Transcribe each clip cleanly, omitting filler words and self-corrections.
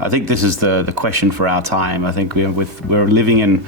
I think this is the question for our time. I think we're living in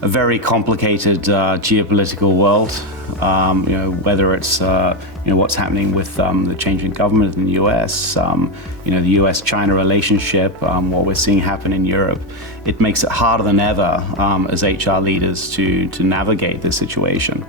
a very complicated geopolitical world. Whether it's what's happening with the change in government in the US, the US-China relationship, what we're seeing happen in Europe, it makes it harder than ever as HR leaders to navigate this situation.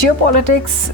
Geopolitics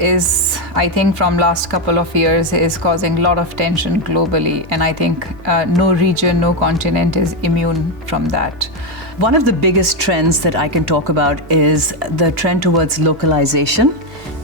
is, I think, from last couple of years, is causing a lot of tension globally, and I think no region, no continent is immune from that. One of the biggest trends that I can talk about is the trend towards localization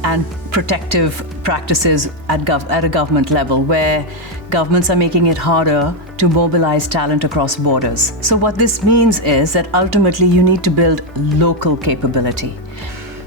and protective practices at a government level, where governments are making it harder to mobilize talent across borders. So what this means is that ultimately you need to build local capability.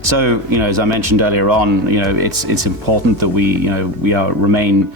So, as I mentioned earlier on, it's important that we remain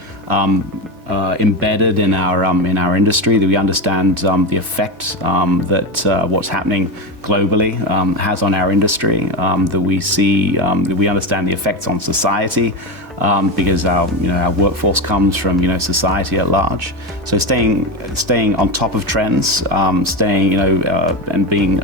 embedded in our industry, that we understand the effect that what's happening globally has on our industry, that we understand the effects on society, because our workforce comes from society at large. So staying on top of trends, and being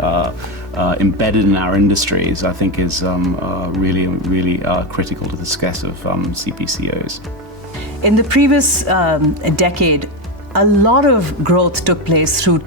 embedded in our industries, I think is really critical to the success of CPCOs. In the previous decade, a lot of growth took place through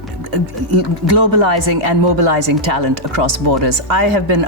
globalizing and mobilizing talent across borders. I have been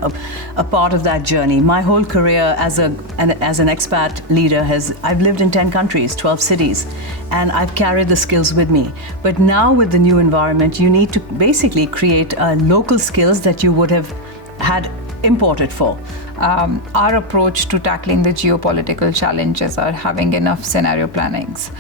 a part of that journey. My whole career as an expat leader I've lived in 10 countries, 12 cities, and I've carried the skills with me. But now with the new environment, you need to basically create local skills that you would have had imported for. Our approach to tackling the geopolitical challenges are having enough scenario plannings.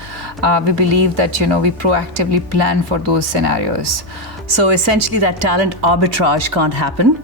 We believe that we proactively plan for those scenarios. So essentially that talent arbitrage can't happen.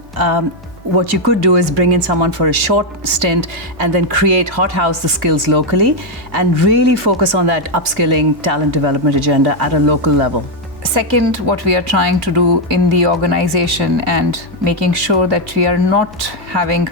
What you could do is bring in someone for a short stint and then hothouse the skills locally and really focus on that upskilling talent development agenda at a local level. Second, what we are trying to do in the organization and making sure that we are not having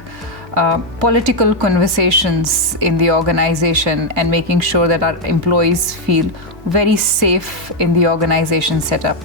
political conversations in the organization and making sure that our employees feel very safe in the organization setup.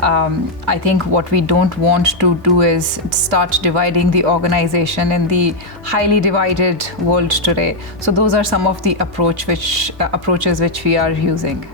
I think what we don't want to do is start dividing the organization in the highly divided world today. So those are some of the approaches which we are using.